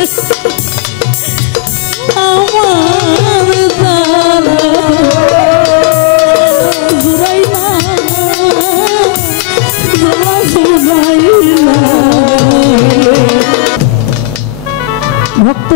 ভক্ত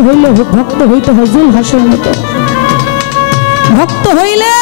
হইলে ভক্ত হইতে হয় জুলহাসের মতো। ভক্ত হইলে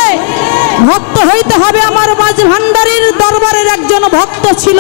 ভক্ত হইতে হবে। আমার মাঝ ভান্ডারীর দরবারের একজন ভক্ত ছিল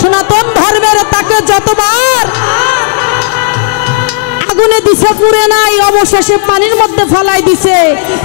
সনাতন ধর্মের, তাকে যতবার আগুনে দিছে পুড়ে নাই, অবশেষে পানির মধ্যে ফেলাই দিছে,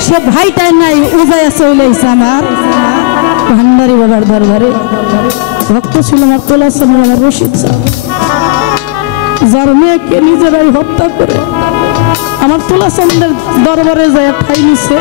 সে ভাইটাই নাই উজায়া চলে এসে আমার ভান্ডারী বাবার দরবারে। ভক্ত ছিল আমার তোলাচন আমার রশিদ সাহেব, যার মেয়েকে নিজেরাই হত্যা করে আমার তোলাচন্দের দরবারে যায় ঠাই নিছে।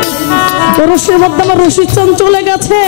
রশির মধ্যে আমার রশিদ চান চলে গেছে,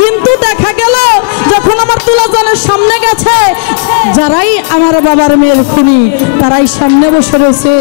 কিন্তু দেখা গেল যখন আমার তোলাচনের সামনে গেছে, যারাই আমার বাবার মেয়ের খুনি তারাই সামনে বসে রয়েছে।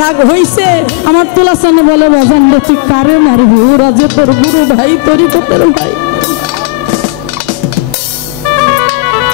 রাগ হইছে, আমার তোলাচনে বলে বাজান রে তুই কারে মারবি, ওরা যে তোর গুরু ভাই তরিকতের ভাই,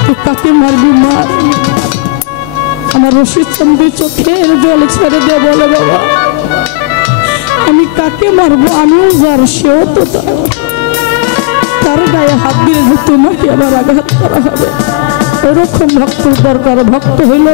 তুই কাকে মারবি মার। আমার রশিদ চন্দ্র চোখের জল ছেড়ে দিয়ে বলে বাবা আমি কাকে মারবো, আমিও যার সেও তো তার গায়ে হাত দিয়ে যে তোমাকে আবার আঘাত করা হবে, এরকম ভক্তের দরকার। ভক্ত হইল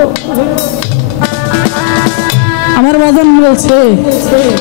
আমার বাজান বলছে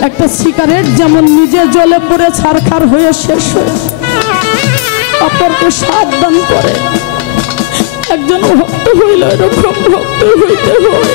একটা সিগারেট যেমন নিজে জলে পড়ে ছারখার হয়ে শেষ হয়ে অপরকে সাবধান করে, একজন ভক্ত হইল এরকম ভক্ত হইতে হয়,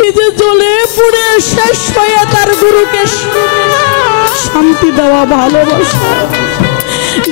নিজে জ্বলে পুড়ে শেষ হয়ে তার গুরুকে শান্তি দেওয়া, ভালোবাসা।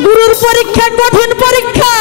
গুরুর পরীক্ষা কঠিন পরীক্ষা,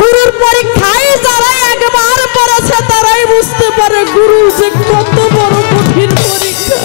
গুরুর পরীক্ষায় যারা একবার পড়েছে তারাই বুঝতে পারে গুরু যে কত বড় কঠিন পরীক্ষা,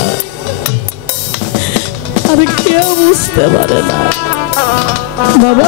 আর কেউ বুঝতে পারে না। বাবা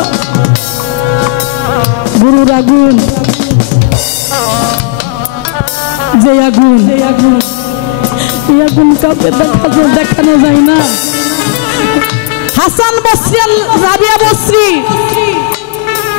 গুরুর আগুন, যে আগুন এই আগুন কাউকে দেখানো যায় না। হাসান বসরি আর রাবিয়া বসরি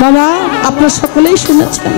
বাবা আপনারা সকলেই শুনেছেন,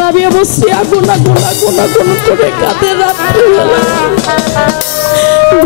রাবিয়া বসরি আগুন আগুন আগুন আগুন করে কাঁদে রাত্রিবেলা।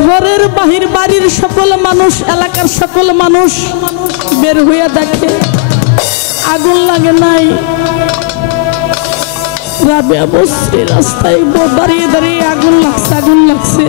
ঘরের বাহির বাড়ির সকল মানুষ, এলাকার সকল মানুষ বের হইয়া দেখে আগুন লাগে নাই। রাবিয়া বসরি রাস্তায় দাঁড়িয়ে দাঁড়িয়ে আগুন লাগছে আগুন লাগছে।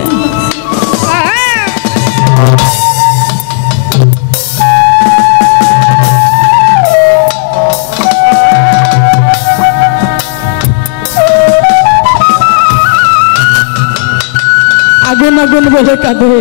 আগুন আগুন বলে কাঁদে,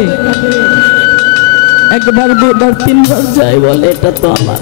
একবার দুবার তিনবার যাই বলে এটা তো আমার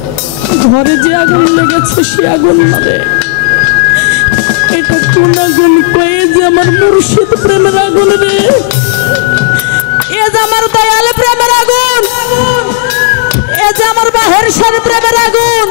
ঘরে যে আগুন লেগেছে সে আগুন মারে, এটা কোন আগুন কয়ে যে আমার মুর্শিদ প্রেমের আগুন রে, এ যে আমার দয়াল প্রেমের আগুন, এ যে আমার বাহের সার প্রেমের আগুন।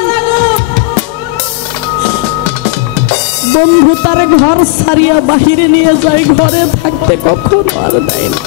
বন্ধু তার ঘর ছাড়িয়া বাহিরে নিয়ে যায়, ঘরে থাকতে কখনো আর দেয় না।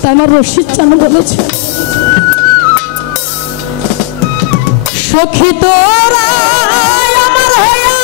তাই আমার রশিদ চান বলেছে সখী তোরা আমার হইয়া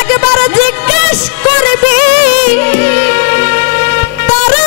একবার জিজ্ঞেস করবি তারা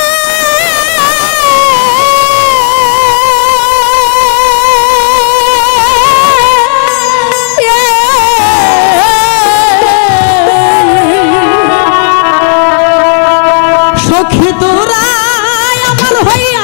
সখী তোরা আমার হইয়া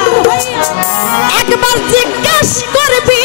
একবার জিজ্ঞেস করবি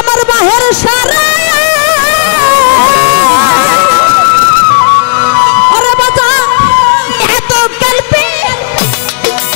আমার বাহের সারা ওরে বাজা এত কল্পি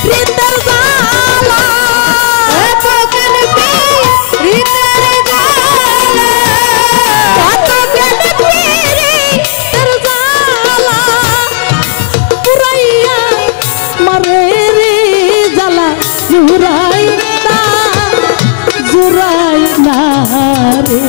হৃদয়ের জ্বালা, এত কল্পি হৃদয়ের জ্বালা, এত কল্পি হৃদয়ের জ্বালা পুরাইয়া মারে রে জ্বালা জুরাই না রে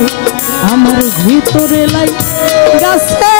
আমার ভিতরে লাই গাছে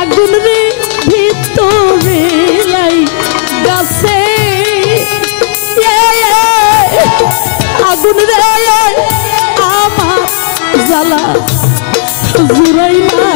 আগুন রে ভিতরে লাই গাছে আগুন রে আমার জ্বালা জুড়াই না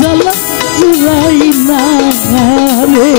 জ্বালা জুড়াই না রে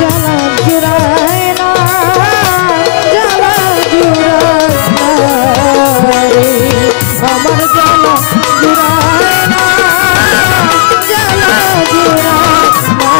জ্বালা জুড়ায় না জ্বালা জুড়ায় না রে আমার জ্বালা জুড়ায় না জ্বালা জুড়ায় না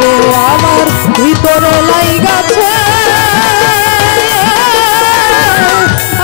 রে আমার ভিতরে লাইগাছে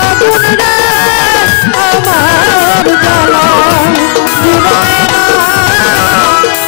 আগুন রে আমার জ্বালা জুড়ায় না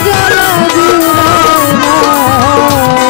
জ্বালা জুড়ায় না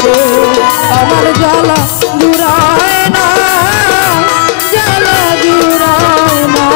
রে আমার জ্বালা জুড়ায় না জ্বালা জুড়ায় না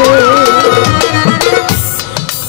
রে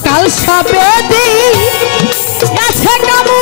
কাল সাপে দিই গাছে কামু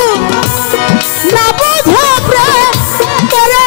না বুঝো প্রেম করে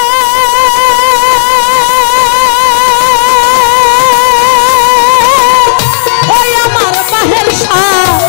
ওই আমার বাহের সাপ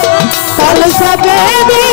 কাল সাপে দিই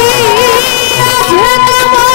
গাছে কামু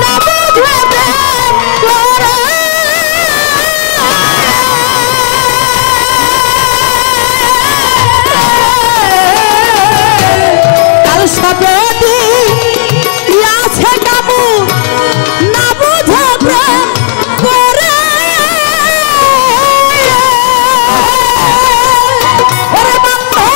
না বুঝো প্রেম করে কাল সাপে দিই আছে কামু না বুঝো প্রেম করে ওরে বন্ধু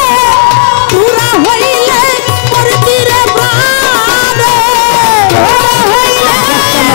তোরা হইলে করতি রে প্রাণ তোরা হইলে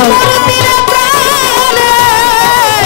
করতি রে প্রাণ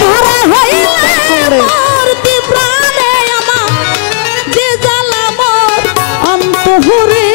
তোরা হইলে করতি প্রাণে আমার যে জ্বালা মোর অন্তরে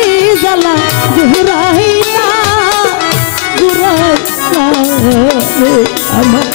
জ্বালা জুড়াই না জুড়াই না রে আমার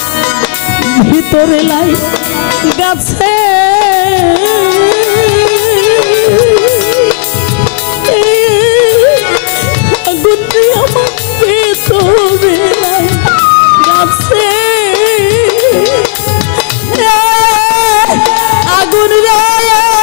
ভিতরে লাই গাছে আগুন রে আমার ভিতরে লাই গাছে আগুন রে আমার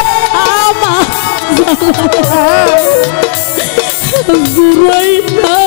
জুড়াই না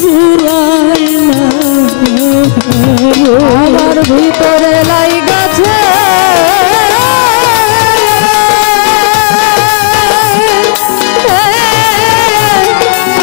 জুড়াই না আমার ভিতরে লাইগাছে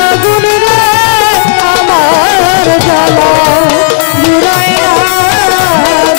আগুন রে আমার জ্বালা জুড়ায় না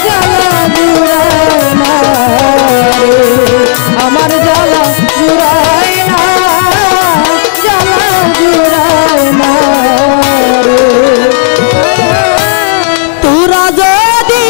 জ্বালা জুড়ায় না রে আমার জ্বালা জুড়ায় না জ্বালা জুড়ায় না রে তোরা যদি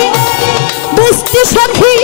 বুঝতি সখী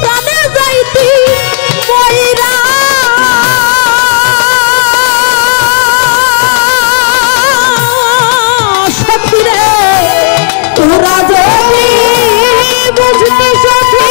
প্রাণে যাইতি ময়রা সখী রে তোরা যদি বুঝতি সখী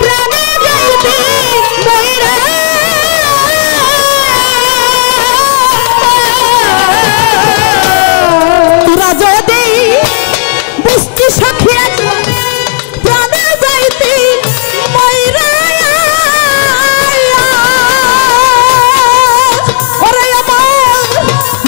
প্রাণে যাইতি ময়রা তোরা যদি বুঝতি সখী প্রাণে যাইতি ময়রা ওরে আমার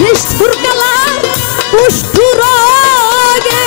নিষ্ঠুর কালার কুষ্ঠ রোগে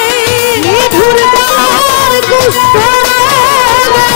নিষ্ঠুর কালার কুষ্ঠ রোগে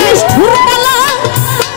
নিষ্ঠুর কালার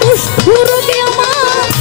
কুষ্ঠ রোগে আমার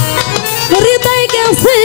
হৃদয় গেছে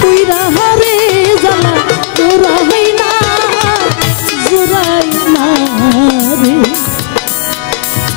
পুইরা হারে জ্বালা জুড়াই না জুড়াই না রে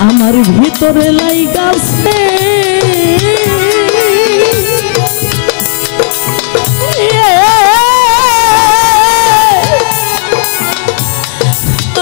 আমার ভিতরে লাইগাছে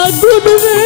আগুন রে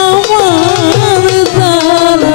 আমার জ্বালা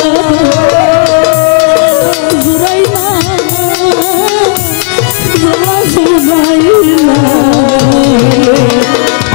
জুড়াই না জ্বালা জুড়াই না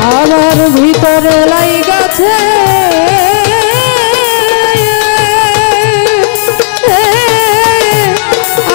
আমার ভিতরে লাইগাছে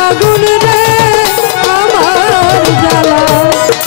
আগুন রে আমার জ্বালা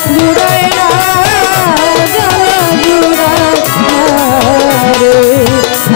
জুড়ায় না জ্বালা জুড়ায় না রে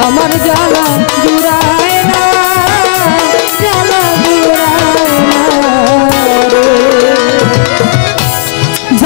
আমার জ্বালা জুড়ায় না জ্বালা জুড়ায় না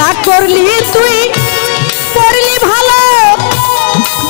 যা করলি তুই করলি ভালো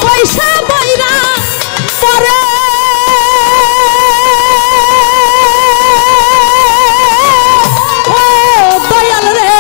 পয়সা বইরা পরে ও দয়াল রে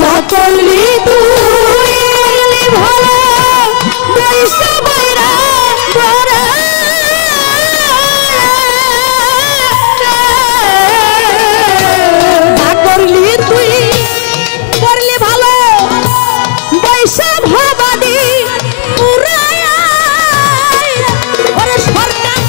যা করলি তুই করলি ভালো পয়সা বইরা পরে যা করলি তুই করলি ভালো পয়সা ভাবাদি ওরে সরকার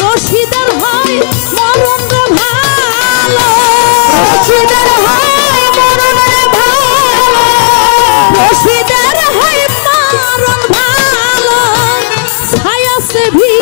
রশিদের হয় মরণ রে ভালো রশিদের হয় মরণ রে ভালো রশিদের হয় মরণ ভালো ছায়া সেভি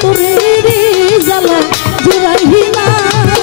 তোরে রে জ্বালা জুড়াই না রে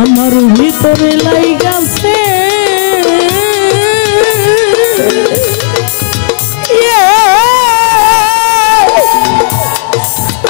আমার ভিতরে লাইগাছে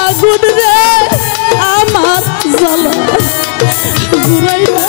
আগুন রে আমার জ্বালা জুড়াই না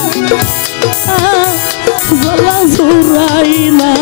জ্বালা জুড়াই না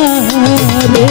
রে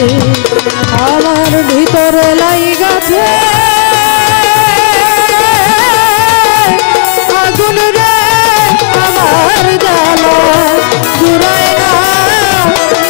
আমার ভিতরে লাইগাছে আগুন রে আমার জ্বালা জুড়ায় না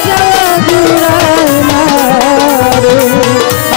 জ্বালা জুড়ায় না রে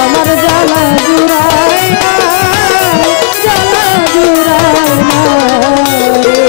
আমার জ্বালা জুড়ায় না জ্বালা জুড়ায় না রে